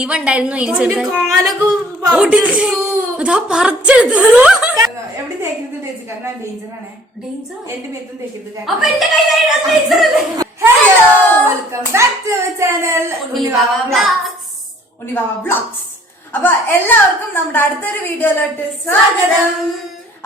ഇവണ്ടായിരുന്നു എവിടെ തേക്കരുത് തേച്ച് കാരണം ഡേഞ്ചറാണ്. എന്റെ മേത്തും തേക്കരുത്. Hello, welcome back to our channel Unnivava vlogs. അപ്പൊ എല്ലാവർക്കും നമ്മുടെ അടുത്തൊരു വീഡിയോയിലോട്ട് സ്വാഗതം.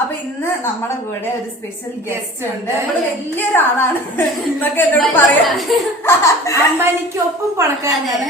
അപ്പൊ ഇന്ന് നമ്മുടെ കൂടെ ഒരു സ്പെഷ്യൽ ഗസ്റ്റ് ഉണ്ട്. നമ്മള് വലിയൊരാളാണ് എന്നൊക്കെ എന്നോട് പറയാം. അമ്പനിക്കൊപ്പം പണക്കാരനാണ്.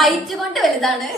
ഹൈറ്റ് കൊണ്ട് വലുതാണ്.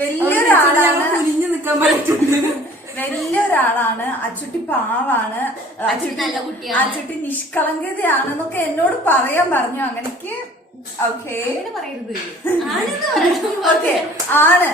വലിയൊരാളാണ്. കുനിഞ്ഞു നിക്കാൻ പറ്റുന്നത് വലിയൊരാളാണ്. അച്ചുട്ടി പാവാണ്. അച്ചുട്ടി നിഷ്കളങ്കതയാണ് എന്നൊക്കെ എന്നോട് പറയാൻ പറഞ്ഞു. അങ്ങനെയൊക്കെ ഓക്കെ ആണ്.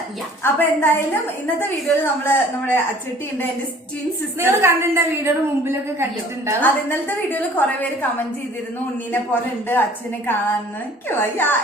അപ്പൊ എന്തായാലും ഇന്നത്തെ വീഡിയോയിൽ നമ്മുടെ അച്ചുട്ടി ഉണ്ട്, എന്റെ ട്വിൻ സിസ്റ്റർ. നിങ്ങൾ കണ്ടിട്ടുണ്ട് വീഡിയോയുടെ മുമ്പിലൊക്കെ കണ്ടിട്ടുണ്ടാവും. അത് ഇന്നലത്തെ വീഡിയോയിൽ കുറെ പേര് കമന്റ് ചെയ്തിരുന്നു ഉണ്ണീനെ പോലെ ഉണ്ട് അച്ഛനെ കാണാന്ന്.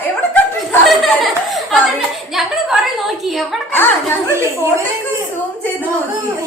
എവിടെ ഞങ്ങള് കൊറേ നോക്കി സൂം ചെയ്ത്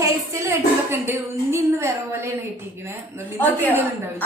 ഹെയർ സ്റ്റൈൽ കെട്ടിട്ടൊക്കെ ഉണ്ട്. ഉണ്ണി ഇന്ന് വേറെ പോലെയാണ് കെട്ടിയിരിക്കണേ.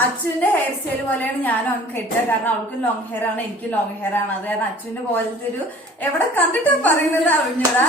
അച്ഛന്റെ ഹെയർ സ്റ്റൈൽ പോലെയാണ് ഞാനും അങ്ങ് കെട്ടുക. കാരണം അവൾക്ക് ലോങ് ഹെയർ ആണ്, എനിക്ക് ലോങ് ഹെയർ ആണ്. അത് കാരണം അച്ഛന്റെ പോലത്തെ ഒരു എവിടെ കണ്ടിട്ട് പറയുന്നത് അറിഞ്ഞൂടാ.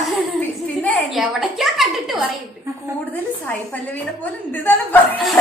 പിന്നെ എവിടേക്കാ കണ്ടിട്ട് പറയുന്നത് കൂടുതൽ സായി പല്ലവീനെ പോലെ ഉണ്ട് എന്നാണ് പറയുന്നത്.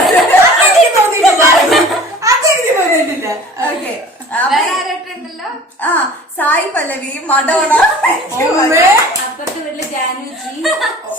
ഓക്കെ സായി പല്ലവി മടവണ അപ്പുറത്തെ വീട്ടില് ജാനുജി.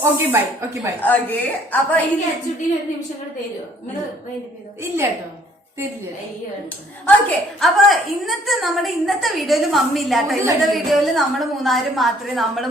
Okay bye. Okay bye. Okay അപ്പൊ അച്ചുട്ടീന് ഒരു നിമിഷം കൂടെ തരുമോ? ഇല്ല കേട്ടോ, തരില്ല. ഓക്കെ അപ്പൊ ഇന്നത്തെ വീഡിയോയില് മമ്മി ഇല്ല കേട്ടോ. ഇന്നത്തെ വീഡിയോയില് നമ്മള് മൂന്നാരും മാത്രമേ നമ്മള്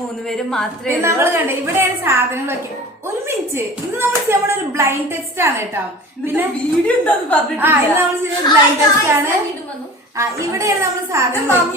മൂന്നുപേരും മാത്രമേ നമ്മള് കണ്ട. ഇവിടെയാണ് സാധനങ്ങളൊക്കെ. ഒരു മിനിറ്റ്, ഇന്ന് നമ്മൾ ചെയ്യാൻ ഒരു ബ്ലൈൻഡ് ടെസ്റ്റ് ആണ് കേട്ടോ. പിന്നെ വീഡിയോ എന്താന്ന് പറഞ്ഞിട്ട് ഇന്ന് നമ്മൾ ചെയ്യുന്ന ബ്ലൈൻഡ് ടെസ്റ്റ് ആണ്. ഇവിടെയാണ് നമ്മൾ സാധനം.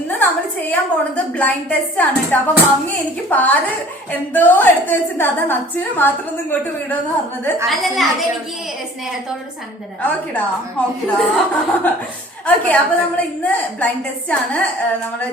ഇന്ന് നമ്മൾ ചെയ്യാൻ പോണത് ബ്ലൈൻഡ് ടെസ്റ്റ് ആണ് കേട്ടോ. അപ്പൊ മമ്മി എനിക്ക് പാല് എന്തോ എടുത്തു വെച്ചിട്ട് അതാണ് അച്ഛന് മാത്രം ഒന്നും ഇങ്ങോട്ട് വീടോന്ന് പറഞ്ഞത്. അതെനിക്ക് സ്നേഹത്തോടൊരു സാധനം തരാം. ഓക്കെടാ. ഓക്കെ അപ്പൊ നമ്മൾ ഇന്ന് ബ്ലൈൻഡ് ടെസ്റ്റ് ആണ്.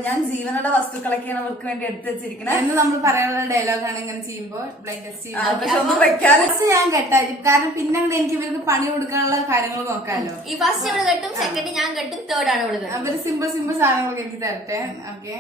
ഞാൻ ജീവനുള്ള വസ്തുക്കളൊക്കെയാണ് അവർക്ക് വേണ്ടി എടുത്തു വെച്ചിരിക്കുന്നത് എന്ന് നമ്മൾ പറയാനുള്ള ഡയലോഗാണ് ഇങ്ങനെ ചെയ്യുമ്പോ ബ്ലൈൻഡ് ടെസ്റ്റ് ചെയ്യുമ്പോൾ. പക്ഷെ ഒന്നും വെക്കാതെ ഞാൻ കെട്ടായി. കാരണം പിന്നെ എനിക്ക് ഇവർക്ക് പണി കൊടുക്കാനുള്ള കാര്യങ്ങൾ നോക്കാമല്ലോ. ഈ ഫസ്റ്റ് ഇവിടെ കെട്ടും, സെക്കൻഡ് ഞാൻ കെട്ടും, തേർഡ് ആണ് ഇവിടെ. അവര് സിമ്പിൾ സാധനങ്ങളൊക്കെ എനിക്ക് തരട്ടെ. ഓക്കെ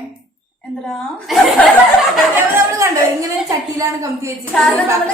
എന്താ നമ്മള് കണ്ടോ ഇങ്ങനെ ചട്ടിയിലാണ് കമ്പി വെച്ചത്. കാരണം നമ്മള്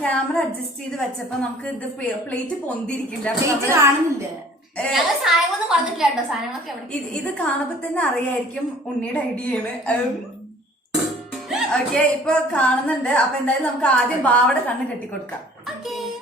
ക്യാമറ അഡ്ജസ്റ്റ് ചെയ്ത് വെച്ചപ്പോ നമുക്ക് ഇത് പ്ലേറ്റ് പൊന്തിരിക്കില്ല. പ്ലേറ്റ് കാണുന്നില്ല. സാധനങ്ങളൊന്നും പറഞ്ഞിട്ടില്ല കേട്ടോ. സാധനങ്ങളൊക്കെ ഇത് കാണുമ്പോ തന്നെ അറിയായിരിക്കും ഉണ്ണിയുടെ ഐഡിയാണ്. ഓക്കെ ഇപ്പൊ കാണുന്നുണ്ട്. അപ്പൊ എന്തായാലും നമുക്ക് ആദ്യം ബാവയുടെ കണ്ണ് കെട്ടിക്കൊടുക്കാം.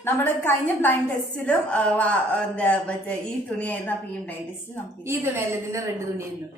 നമ്മള് കഴിഞ്ഞ ബ്ലൈൻഡ് ടെസ്റ്റിലും മറ്റേ ഈ തുണിയായിരുന്നു. അപ്പൊ ഈ ബ്ലൈൻഡ് ടെസ്റ്റിൽ നമുക്ക് ഈ തുണിയല്ല, ഇതിന്റെ റെഡ് തുണിയായിരുന്നു.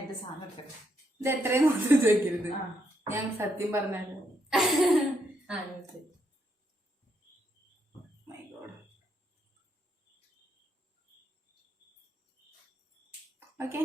എന്റെ സാധനം എടുക്കട്ടെ. ഇത് എത്രയും മാത്രം ചോദിക്കരുത്. ഞാൻ സത്യം പറഞ്ഞാലോ. ഓക്കെ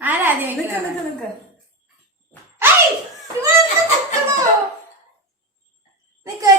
ആരാദ്യം നിക്കൊരു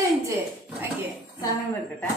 മിനിറ്റ്. ഓക്കെ സാധനങ്ങൾ എടുക്കട്ടെ.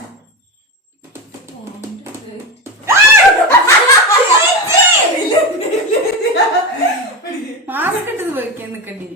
മാസ്ക് ഇട്ടത് വയ്ക്കാൻ നിക്കണ്ടി.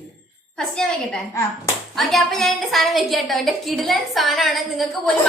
ഫസ്റ്റ് ഞാൻ വെക്കട്ടെ. ഓക്കെ അപ്പൊ ഞാൻ എന്റെ സാധനം വെക്കാട്ടോ. എന്റെ കിടിലൻ സാധനമാണ്, നിങ്ങൾക്ക് പോലും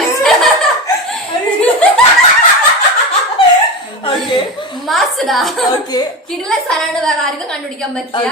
മനസ്സിലാവും. കിടിലൻ സാധനമാണ്, വേറെ ആർക്കും കണ്ടുപിടിക്കാൻ പറ്റില്ല.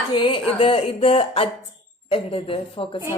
ഇത് എവിടെ ഇത് ഫോക്കസ്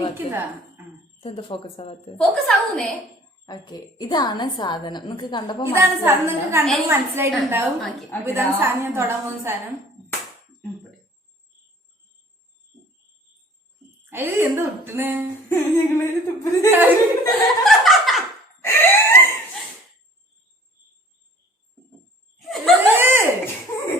ഫോക്കസ് ആവാത്ത ഫോക്കസ് ആവൂന്നേ. ഓക്കെ ഇതാണ് സാധനം. നിങ്ങൾക്ക് കണ്ടപ്പോ ഇതാണ് സാധനം, നിങ്ങൾക്ക് കണ്ടപ്പോ മനസ്സിലായിട്ടുണ്ടാവും. അപ്പൊ ഇതാണ് സാധനം, ഞാൻ തൊടാൻ പോകുന്ന സാധനം. അതിൽ എന്താ ഒട്ടണേ?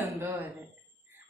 എന്തോ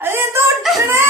അത് എന്തോ ഒട്ടണേ.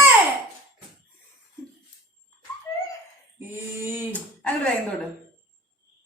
അങ്ങോട്ട് വേഗം തൊട്.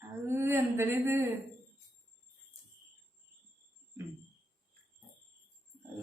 അത് എന്തത്?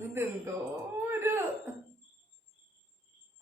ഇതെന്തോ ഒരു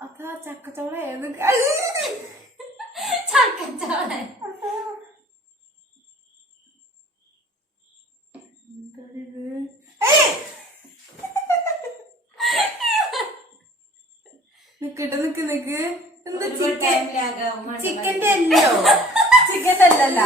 അതാ ചക്കച്ചോള. ഏത് ചക്കച്ചോള? എന്താ ഇത്? നിക്കട്ടെ നിക്ക് എന്താ ചിക്കന്റെ അല്ലോ ചിക്കൻ അല്ലല്ല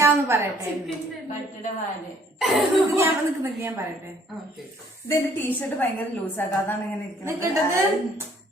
ഞാൻ ഒന്ന് പറയട്ടെ ഞാൻ പറയട്ടെ ഇതെന്റെ ടീഷർട്ട് ഭയങ്കര ലൂസാക്കാം അതാണ് ഇങ്ങനെ നിക്കട്ടത്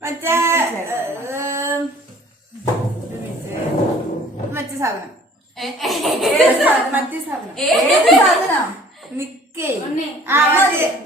മറ്റേ മറ്റേ സാധനം മറ്റേ സാധനം ഏത് സാധനം നിക്കേ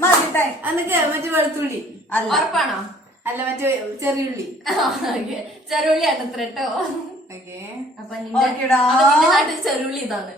മറ്റേ വെളുത്തുള്ളി ഉറപ്പാണോ? അല്ല മറ്റേ ചെറിയുള്ളി ചെറുള്ളി അത്ര കേട്ടോ. ഓക്കെ അപ്പൊ നിന്റെ നാട്ടിൽ ചെറുള്ളി ഇതാണ്.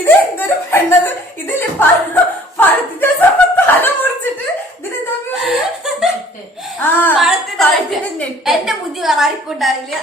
ഇത് എന്തൊരു പെണ്ണത് ഇതില് പഴത്തിന്റെ തല മുറിച്ചിട്ട് ഇതിനെന്താ എന്റെ ബുദ്ധി വറായിക്കൊണ്ടാവില്ല.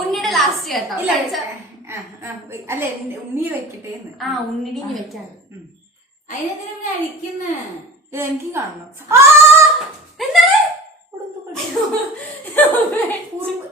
ഉണ്ണിയുടെ ലാസ്റ്റ് കേട്ടോ. അല്ലെ ഉണ്ണി വെക്കട്ടെ. ഉണ്ണിടി വെക്കാൻ അതിനെന്തിനാ അഴിക്കുന്ന എനിക്ക് കാണണം. എന്താണ്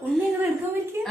ഉണ്ണി എങ്ങനെ എടുക്കാൻ പറ്റിയ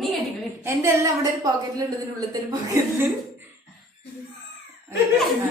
നീ കെട്ടിക്കളി. എന്റെ എല്ലാം അവിടെ ഒരു പോക്കറ്റിലുണ്ട്, ഇതിനുള്ളിൽ പോക്കറ്റില്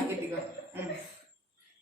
കെട്ടിക്കോ.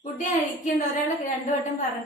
കുട്ടി അഴിക്കണ്ട, ഒരാളെ 2 വട്ടം പറഞ്ഞു.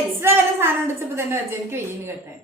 എക്സ്ട്രാ വല്ല സാധനം ഉണ്ടപ്പോ തന്നെ വെച്ചാൽ എനിക്ക് വെയിന് കെട്ടാൻ.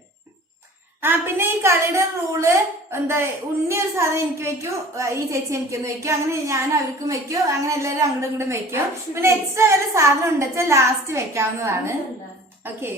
പിന്നെ ഈ കളിയുടെ റൂള് എന്താ, ഉണ്ണി ഒരു സാധനം എനിക്ക് വെക്കും, ഈ ചേച്ചി എനിക്കൊന്ന് വെക്കും, അങ്ങനെ ഞാൻ അവർക്കും വെക്കും, അങ്ങനെ എല്ലാരും അങ്ങോട്ടും ഇങ്ങോട്ടും വെക്കും. പിന്നെ എക്സ്ട്രാ വല്ല സാധനം ഉണ്ടെച്ചാൽ ലാസ്റ്റ് വെക്കാവുന്നതാണ്. Okay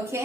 okay.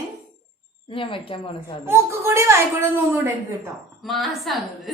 ഞാൻ വെക്കാൻ പോണ സാധനം മൂക്ക് കൂടി വായിക്കൂടെ ഒന്നുകൂടെ എനിക്ക് കേട്ടോ. മാസാണത്.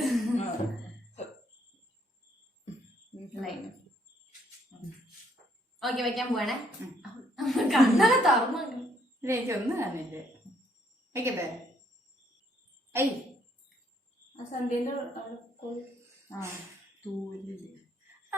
ഓക്കെ വെക്കാൻ പോവാണേ. കണ്ണൊക്കെ തുറന്നു. എനിക്കൊന്നും കാണില്ലേ. വെക്കട്ടെ. ഐ ആ സന്ധ്യന്റെ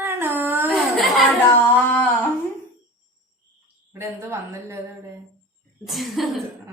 ആണോ ഇവിടെ എന്തോ വന്നല്ലോ അതവിടെ.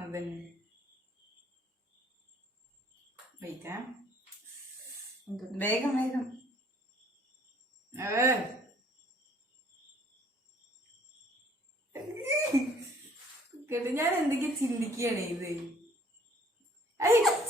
അതന്നെ വെയിറ്റാ വേഗം വേഗം. കേട്ടോ, ഞാൻ എന്തൊക്കെയാ ചിന്തിക്കുകയാണ് ഇത്.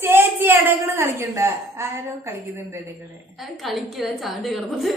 ചേച്ചി ഇടയ്ക്കൂടെ കളിക്കണ്ട, ആരോ കളിക്കുന്നുണ്ട് ഇടയ്ക്കൂടെ. കളിക്കില്ല, ചാണ്ട് കിടന്നത്.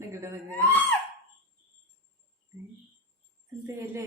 നിക്കട്ടെ എന്തേലേ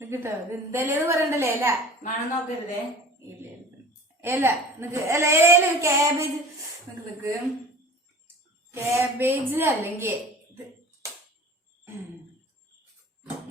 നിക്കട്ടോ, ഇത് എന്തേലേന്ന് പറയണ്ടല്ലേ. ഇല മണം നോക്കരുതേ. ഇല്ല ഇല നിക്ക്, അല്ല ഇല ക്യാബേജ് നിക്ക് ക്യാബേജ് അല്ലെങ്കിൽ ഇത്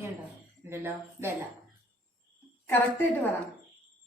ഉണ്ടോ ഇല്ലല്ലോ. ഇതല്ല കറക്റ്റ് ആയിട്ട് പറ.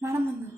മണം വന്നു.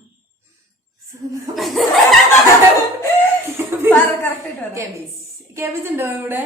ക്യാബേജ് ക്യാബേജ് ഉണ്ടോ ഇവിടെ?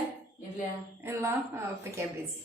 ഇല്ല ഇല്ല. Okay cabbage.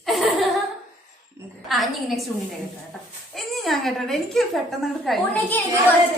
നെക്സ്റ്റ് ഉണ്ണിനെ കേട്ടോ. ഇനി ഞാൻ കേട്ടോ, എനിക്ക് പെട്ടെന്ന്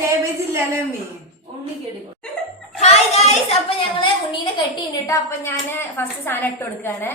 ക്യാബേജ് ഇല്ലല്ലോ നീ. ഹായ് ഗൈസ്, അപ്പൊ ഞങ്ങള് ഉണ്ണീനെ കെട്ടിട്ടോ. അപ്പൊ ഞാന് ഫസ്റ്റ് സാധനം ഇട്ട് കൊടുക്കാണ്.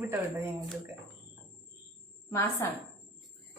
വിട്ടോ ഞങ്ങൾക്ക് മാസാണ്.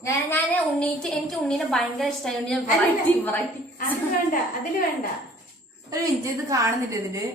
ഞാൻ ഉണ്ണീറ്റ്, എനിക്ക് ഉണ്ണീനെ ഭയങ്കര ഇഷ്ടമായിരുന്നു. ഞാൻ വെറൈറ്റി വെറൈറ്റി. അതില് വേണ്ട, അതില് വേണ്ട. ഒരു മിനിറ്റ്, ഇത് കാണുന്നില്ല ഇതില്.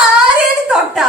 ആരെയും തൊട്ടാ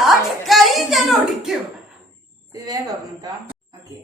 കൈ ഞാൻ ഓടിക്കും. വേഗം തുറന്നിട്ടോ. ഓക്കെ.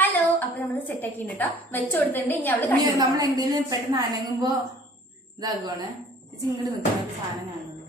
ഹലോ, അപ്പൊ നമ്മള് സെറ്റ് ആക്കിട്ടോ, വെച്ചു കൊടുത്തിട്ടുണ്ട്. ഇനി അവള് നമ്മൾ എന്തെങ്കിലും പെട്ടെന്ന് അനങ്ങുമ്പോ ഇതാകുവാണ്. ഇങ്ങോട്ട് നിൽക്കുന്ന സാധനം കാണുന്നുള്ളൂ.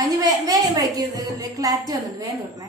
അതിന് വേഗം വയ്ക്ക്. ക്ലാറ്റ് വന്നിട്ട് വേഗം തുറന്നേ.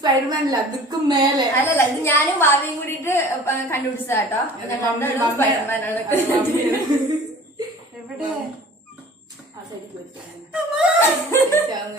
സ്പൈഡർമാനല്ല, ദിക്കും മേലെ. അല്ലല്ല, ഇത് ഞാനും ഭാവിയും കൂടിയിട്ട് കണ്ടുപിടിച്ചതാട്ടോ. സ്പൈഡർമാനാണ്. എവിടെ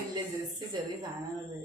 ഇല്ല, ജസ്റ്റ് ചെറിയ സാധനങ്ങള്.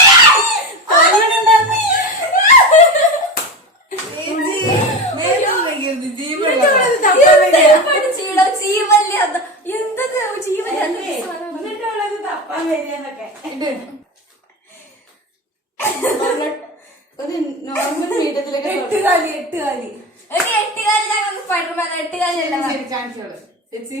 ചേച്ചിയോട് ചേച്ചി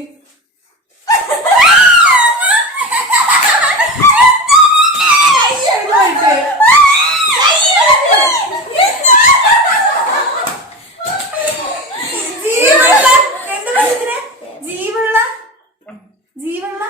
ജീവുള്ള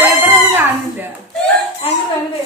പേപ്പറൊന്നും കാണില്ല അങ്ങനെ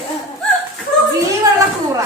ജീവുള്ള കൂറ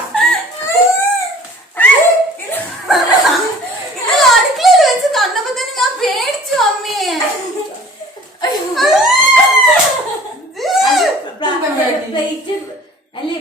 അടുക്കളയിൽ വെച്ച് കണ്ടപ്പോ തന്നെ ഞാൻ പേടിച്ചു അമ്മയെ.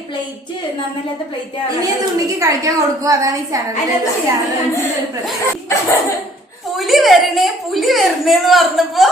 പ്ലേറ്റ് നന്നല്ലാത്ത പ്ലേറ്റ് ഇനി അത് ഉണ്ണിക്ക് കഴിക്കാൻ കൊടുക്കും. അതാണ് ഈ ചാനൽ. പുലി വരണേന്ന് പറഞ്ഞപ്പോ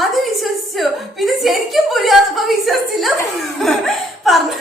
ആദ്യം വിശ്വസിച്ചു, പിന്നെ ശരിക്കും പുലി വന്നപ്പോ വിശ്വസിച്ചില്ല പറഞ്ഞു.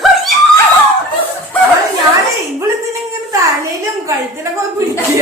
ഞാന് ഇവിടുത്തിന് ഇങ്ങനെ തലയിലും കഴുത്തിലൊക്കെ പിടിക്കുക.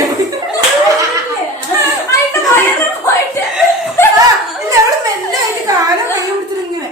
അവിടെ മെല്ലായിട്ട് കാലം കൈ പിടിച്ചിങ്ങനെ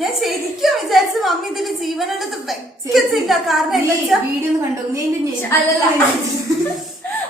ഞാൻ ശരിക്കും വിചാരിച്ചു മമ്മി ഇതില് ജീവനെടുത്ത് വെക്കത്തില്ല. കാരണം വീഡിയോ ഒന്ന് കണ്ടു അല്ലല്ല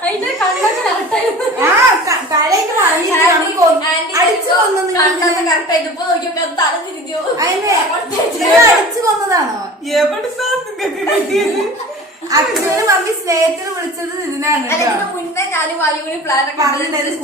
അതിന്റെ കണ്ണൊക്കെ കറക്റ്റായിരുന്നു. കറക്റ്റായിട്ട് ഇപ്പൊ നോക്കിയൊക്കെ തല തിരിഞ്ഞു. അടിച്ചു കൊന്നതാണോ? എവിടുന്നാ നിങ്ങൾക്ക് കിട്ടിയത്? അച്ഛന് മമ്മി സ്നേഹത്തിന് വിളിച്ചത് ഇതിനാണ്. അതിന് മുന്നേ ഞാനും വായും കൂടി പ്ലാൻ ഒക്കെ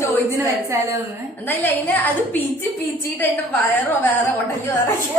ചോദിച്ചിന് വെച്ചാലോ ഒന്ന് എന്തായാലും അതിന് അത് പീച്ചിട്ട് എന്റെ വയറോ വേറെ കൊണ്ടല്ലോ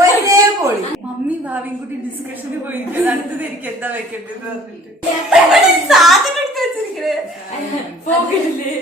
ഒരേ പൊളി. മമ്മി ഭാവിയും കൂടി ഡിസ്കഷന് പോയിട്ട് അടുത്തത് എനിക്ക് എന്താ വെക്കേണ്ടത് പറഞ്ഞിട്ട് സാധനം എടുത്ത് വെച്ചിരിക്കണേ പോകില്ലേ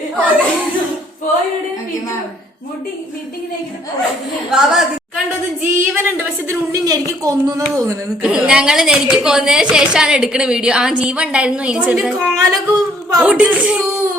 കണ്ടത് ജീവനുണ്ട്. പക്ഷെ ഇതിന് ഉണ്ണി എനിക്ക് കൊന്നു തോന്നുന്നത്. ഞങ്ങള് നെരിക്ക് കൊന്നതിന് ശേഷമാണ് എടുക്കുന്ന വീഡിയോ. ആ ജീവൻ ഉണ്ടായിരുന്നു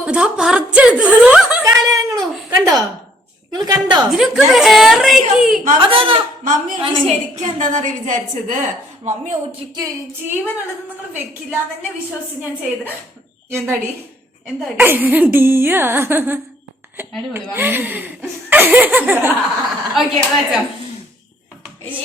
അതാ പറിച്ചെടുത്തത്. കണ്ടോ നിങ്ങൾ കണ്ടോ? മമ്മി ശരിക്കും എന്താന്നറിയ വിചാരിച്ചത്, മമ്മി ഒറ്റയ്ക്ക് ജീവനുള്ളത് നിങ്ങൾ വെക്കില്ല തന്നെ വിശ്വസിച്ച് ഞാൻ ചെയ്ത്. എന്താടി ഓക്കെ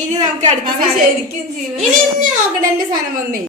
ഇനി നമുക്ക് അടുത്ത ശരിക്കും ജീവൻ ഇനി നോക്കട്ടെ എന്റെ സാധനം വന്നേ.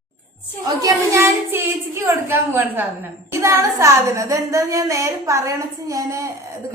ഓക്കെ അപ്പൊ ഞാൻ ചേച്ചിക്ക് കൊടുക്കാൻ പോവാണ് സാധനം. ഇതാണ് സാധനം. അതെന്താ ഞാൻ നേരെ പറയണച്ച് ഞാന് ഇത്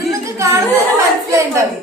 നിങ്ങൾക്ക് കാണുന്നതിന് മനസ്സിലായിണ്ടാവും.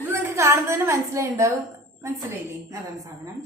ഇത് നിങ്ങൾക്ക് കാണുന്നതിന് മനസ്സിലായിണ്ടാവും. മനസ്സിലായില്ലേ? അതാണ് സാധനം.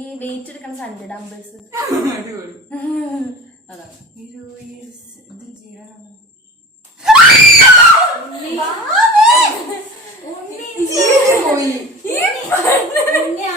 ഈ വെയിറ്റ് എടുക്കണ സാധനം ഡംബിൾസ്. അതാണ്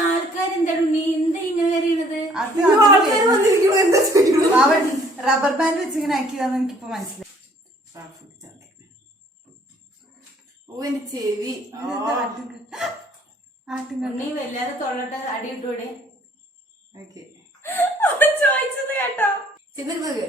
ആൾക്കാരെന്താണ് ഉണ്ണി എന്താ ഇങ്ങനെ കറിയണത്? അവൻ റബ്ബർ ബാൻഡ് വെച്ച് ഇങ്ങനെ ആക്കിയതാന്ന് എനിക്കിപ്പോ മനസ്സിലായി. ഓ എന്റെ ചെവി. ഉണ്ണി വല്ലാതെ തൊള്ളട്ട് അടി ഇട്ടൂടെ? ചോദിച്ചത് കേട്ടോ.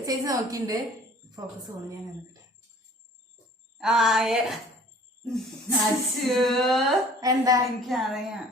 ചേച്ചി നോക്കിണ്ട് ഫോക്കസ് പോണു. ഞാൻ എന്താ എനിക്കറിയാം.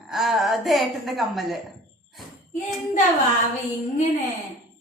അത് ഏട്ടന്റെ കമ്മല്. എന്താ വാവ ഇങ്ങനെ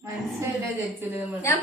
മനസ്സിലായില്ല ചേച്ചി. ഞാൻ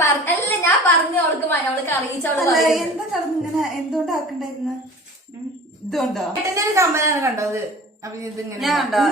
പറഞ്ഞു അവൾക്ക് അറിയിച്ചവള് എന്താ കടന്നിങ്ങനെ എന്തുകൊണ്ടാക്കണ്ടായിരുന്നു? ഇതുകൊണ്ടോ? ഏട്ടന്റെ ഒരു കമ്മലാണ് കണ്ടത്. അപ്പൊ ഇതിങ്ങനെ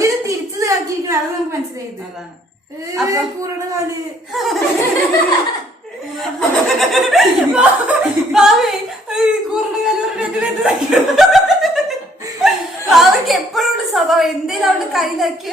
ഇത് തിരിച്ചത് ആക്കിയിരിക്കണം. അത് നമുക്ക് മനസ്സിലായത്. അതാണ് കൂറുടെ കാല്. അവർക്ക് എപ്പോഴും സ്വഭാവം എന്തേലും അവളുടെ കയ്യിലാക്കി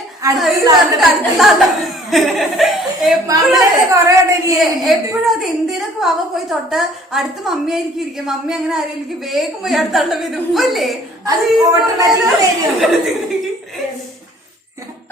എപ്പോഴും അത് എന്തേലൊക്കെ അവ പോയി തൊട്ട അടുത്ത് മമ്മി ആയിരിക്കും ഇരിക്കും. മമ്മി അങ്ങനെ ആരെങ്കിലും വേഗം പോയി അടുത്തുള്ള വരും അല്ലേ? അത്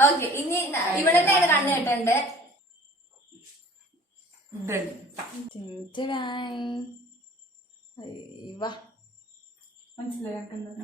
ഓക്കെ. ഇനി ഇവിടെ തന്നെയാണ് കണ്ണു കേട്ടണ്ട്. മനസ്സിലാക്കുന്നത്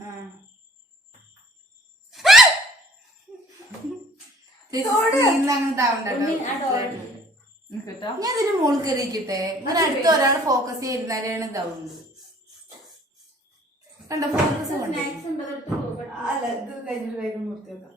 ഞാൻ ഇതിന് മോൾ കയറിയിട്ടെ. ഞാൻ അടുത്ത ഒരാൾ ഫോക്കസ് ചെയ്തിരുന്നാലാണ് ഇതാവുന്നത്. കണ്ടോ ഫോക്കസ് അല്ല ഇത് കഴിഞ്ഞിട്ട് വേഗം നിർത്തിയേക്കാം.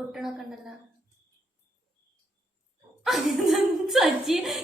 ഒട്ടണൊക്കെ ഉണ്ടല്ലോ.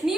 നീ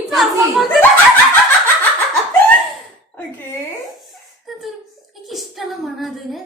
എനിക്ക് ഇഷ്ടമുള്ള മണം അതിന്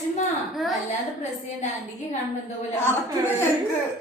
ചുമ്മാ അല്ലാതെ പ്രസ് ചെയ്യണ്ട. ആന്റിക്ക് കാണുമ്പോ എന്തോ പോലെ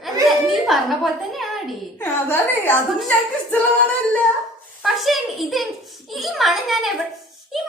അല്ല നീ പറഞ്ഞ പോലെ തന്നെയാണടി. അതാണ് അതൊന്നും ഞങ്ങൾക്ക് ഇഷ്ടമുള്ള മണമല്ല. പക്ഷെ ഇത് ഈ മണം ഞാൻ ഈ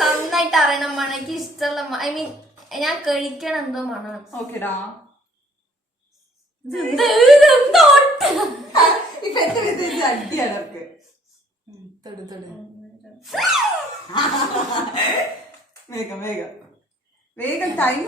നന്നായിട്ട് അറിയണം മണം. എനിക്ക് ഇഷ്ടമുള്ള ഐ മീൻ ഞാൻ കഴിക്കണം എന്തോ മണം. ഓക്കെടാ അടിയാണ് അവർക്ക്. വേഗം വേഗം വേഗം ടൈം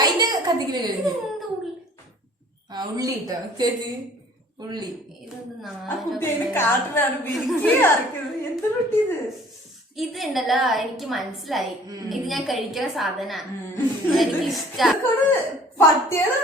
അതിന്റെ കത്തിക്കല് കഴിഞ്ഞു. ഉള്ളി ഇട്ടോ ചേച്ചി, ഉള്ളി. കുട്ടിയെ കാട്ടിലാണ് അറക്കുന്നത്. എന്ത് കുട്ടിയത് ഇത് ഉണ്ടല്ലോ എനിക്ക് മനസ്സിലായി. ഇത് ഞാൻ കഴിക്കുന്ന സാധന. എനിക്ക് ഇഷ്ടം. പട്ടിയാണ്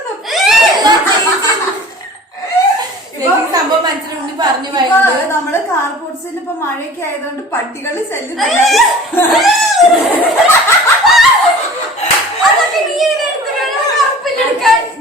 സംഭവം മനസ്സിൽ ഉള്ളി പറഞ്ഞു. നമ്മള് കാർപോർട്സിൽ ഇപ്പൊ മഴയൊക്കെ ആയതുകൊണ്ട് പട്ടികള് ശല്യം.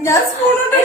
ഞാൻ സ്കൂളുണ്ട്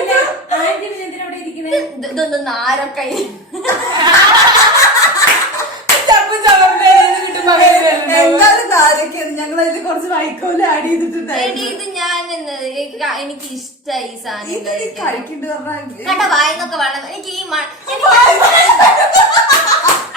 ഇതൊന്നും ആരൊക്കെ എന്തായാലും ആരൊക്കെയാണ്. ഞങ്ങൾ അതിൽ കുറച്ച് വൈക്കോല് ആഡ് ചെയ്തിട്ടുണ്ടായിരുന്നു. ഇത് ഞാൻ എനിക്ക് ഇഷ്ടമായി ഈ സാധനം കഴിക്കണ്ട് പറഞ്ഞാൽ കേട്ടോ. വായന്നൊക്കെ വേണം എനിക്ക് ഈ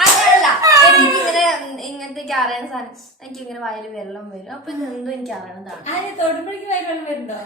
അങ്ങനെയല്ല. എനിക്കിങ്ങനെ ഇങ്ങനത്തേക്ക് അറിയണ സാധനം എനിക്കിങ്ങനെ വായിൽ വെള്ളം വരും. അപ്പൊ എന്തോ എനിക്ക് അറിയണതാണ്. തൊടുമ്പോഴേക്ക് വായിൽ വെള്ളം വരുന്നുണ്ടോ?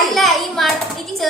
അല്ല ഈ എനിക്ക്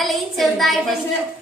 അല്ല ഈ ചെറുതായിട്ട്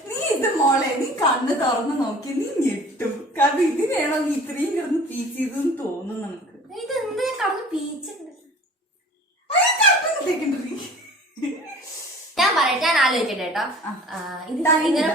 നീ ഇത് മോളെ നീ കണ്ണ് തുറന്ന് നോക്കി നീ ഞെട്ടും. കാരണം ഇതിനാണോ നീ ഇത്രയും കിടന്ന് പീച്ച് ചെയ്തെന്ന് തോന്നും നമുക്ക്. ഇത് എന്ത് കടന്ന് പീച്ചുണ്ട്. ഞാൻ പറയട്ടെ, ഞാൻ ആലോചിക്കട്ടെ കേട്ടോ. ഇത് ഇങ്ങനെ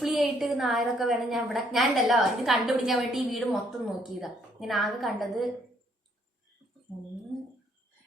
ഫ്ലീ ആയിട്ട് നായരൊക്കെ വേണം. ഞാൻ ഇവിടെ ഞാൻ ഉണ്ടല്ലോ ഇത് കണ്ടുപിടിക്കാൻ വേണ്ടി ഈ വീട് മൊത്തം നോക്കിയതാ. ഞാൻ ആകെ കണ്ടത്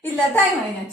ഇല്ല. ടൈം ആയി. ഞാൻ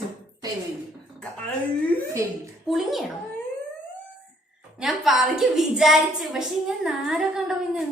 പുളിങ്ങിയാണോ ഞാൻ പറയ്ക്ക് വിചാരിച്ചു. പക്ഷെ ഞാൻ നാരോ കണ്ട പിന്നെ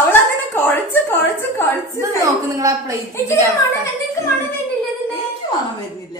അവളങ്ങനെ കുഴച്ച് കുഴച്ച് കുഴച്ച് നോക്ക് നിങ്ങൾ ആ പ്ലേറ്റ്. എനിക്ക് മണം വരുന്നില്ല.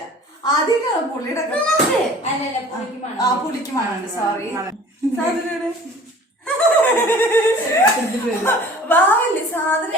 ആദ്യമായിട്ടാണ് പുള്ളിയുടെ പുളിക്ക് മണമുണ്ട്. സോറി. വാവല്ലേ സാധനം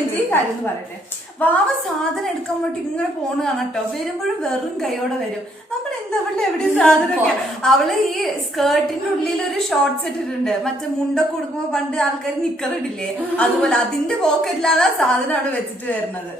വിജയ് കാര്യം പറയട്ടെ. വാവ സാധനം എടുക്കാൻ വേണ്ടി ഇങ്ങനെ പോണ് കാണട്ടോ. വരുമ്പോഴും വെറും കൈയോടെ വരും. നമ്മൾ എന്താ അവളുടെ എവിടെ സാധനമൊക്കെ. അവള് ഈ സ്കേർട്ടിന്റെ ഉള്ളിൽ ഒരു ഷോർട്ട്സ് ഇട്ടിട്ടുണ്ട്. മറ്റേ മുണ്ടൊക്കെ കൊടുക്കുമ്പോ പണ്ട് ആൾക്കാർ നിക്കർ ഇടില്ലേ, അതുപോലെ അതിന്റെ പോക്കറ്റിലാണ് ആ സാധനം അവിടെ വെച്ചിട്ട് വരുന്നത്.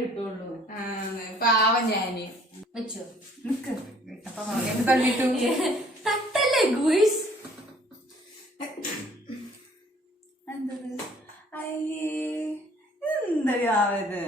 കിട്ടുള്ളൂ. പാവം ഞാന് വെച്ചോ നിക്ക്. തട്ടല്ലേ ഗുയിസ്. എന്തായത്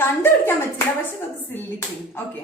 കണ്ടുപിടിക്കാൻ പറ്റില്ല. പക്ഷെ കുറച്ച് സില്ലിക്കും. ഓക്കെ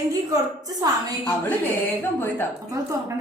എനിക്ക് കുറച്ച് സമയം. അവള് വേഗം പോയി തുറക്കാൻ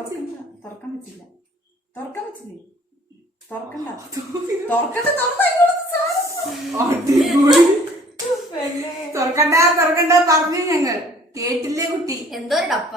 പറ്റില്ല. തുറക്കാൻ പറ്റില്ലേ? തുറക്കണ്ട. തുറക്കണ്ട പറഞ്ഞു. ഞങ്ങൾ കേട്ടില്ലേ കുട്ടി? എന്തോ ഒരു ഡപ്പ,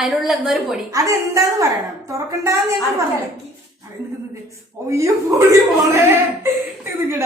അതിനുള്ള എന്തോ ഒരു പൊടി. അതെന്താന്ന് പറയണം. തുറക്കണ്ടെന്ന് ഞങ്ങൾ പറഞ്ഞു.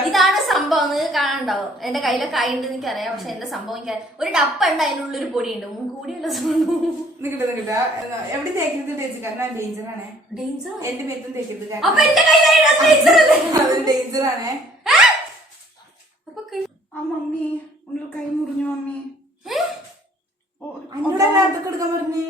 ഇതാണ് സംഭവം. നിങ്ങൾക്ക് കാണാണ്ടാവും. എന്റെ കയ്യിലൊക്കെ ആയിണ്ട് എനിക്കറിയാം. പക്ഷെ എന്റെ സംഭവം ഒരു ഡപ്പ ഉണ്ട്, അതിനുള്ളൊരു പൊടിയുണ്ട്. കൂടിയുള്ള എവിടെ തേക്കരുത് തേച്ചിട്ട്. ഡേഞ്ചറാണേ. ഡേഞ്ചർ എന്റെ മേത്തും തേക്കരുത്. അതൊരു ഡേഞ്ചറാണേ. ആ മമ്മി ഉള്ള കൈ മുറിഞ്ഞു. മമ്മി അതൊക്കെ എടുക്കാൻ പറഞ്ഞേ.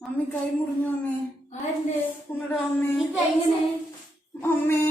മമ്മി കൈ മുറിഞ്ഞു. മമ്മി ഉമ്മയുടെ മമ്മി. എങ്ങനെ മമ്മി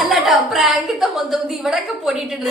അല്ലട്ടോ പ്രാങ്കിത്തെ മൊത്തം ഇവിടെയൊക്കെ പൊടിയിട്ടുണ്ട്.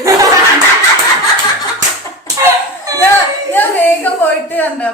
ഞാൻ വേഗം പോയിട്ട് കണ്ടോ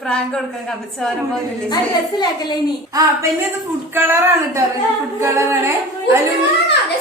പ്രാങ്ക് കൊടുക്കാൻ കണ്ടിച്ചാലും മനസ്സിലാക്കല്ലേ ഇനി. ആ പിന്നെ ഇത് ഫുഡ് കളറാണ് കേട്ടോ. ഫുഡ് കളറാണ്.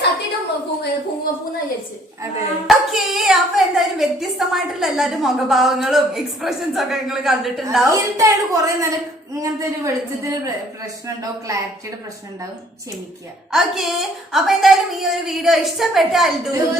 സത്യമായിട്ട് പൂന്ന വിചാരിച്ചു. ഓക്കെ, അപ്പൊ എന്തായാലും വ്യത്യസ്തമായിട്ടുള്ള എല്ലാരും മുഖഭാവങ്ങളും എക്സ്പ്രഷൻസും ഒക്കെ നിങ്ങൾ കണ്ടിട്ടുണ്ടാവും. ഇരുട്ടായിട്ട് കുറെ നേരം ഇങ്ങനത്തെ ഒരു വെളിച്ചത്തിന് പ്രശ്നം ഉണ്ടാവും, ക്ലാരിറ്റിയുടെ പ്രശ്നം ഉണ്ടാവും, ക്ഷമിക്കുക. ഓക്കെ, അപ്പൊ എന്തായാലും ഈ ഒരു വീഡിയോ ഇഷ്ടപ്പെട്ടാൽ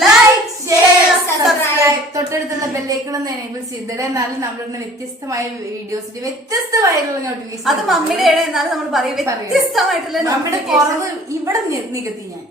ലൈക്ക്, ഷെയർ, സബ്സ്ക്രൈബ്, തൊട്ടടുത്തുള്ള ബെല്ലൈക്കൺ എനേബിൾ ചെയ്തിട്ട് എന്നാലും നമ്മളുടെ വ്യത്യസ്തമായ വീഡിയോസിന്റെ വ്യത്യസ്തമായിട്ടുള്ള നോട്ടിഫിക്കേഷൻ. അത് മമ്മിയുടെ ഇടയിൽ എന്നാലും നമ്മൾ പറയും വ്യത്യസ്തമായിട്ടുള്ള നമ്മുടെ കുറവ് ഇവിടെ നികത്തി ഞാൻ.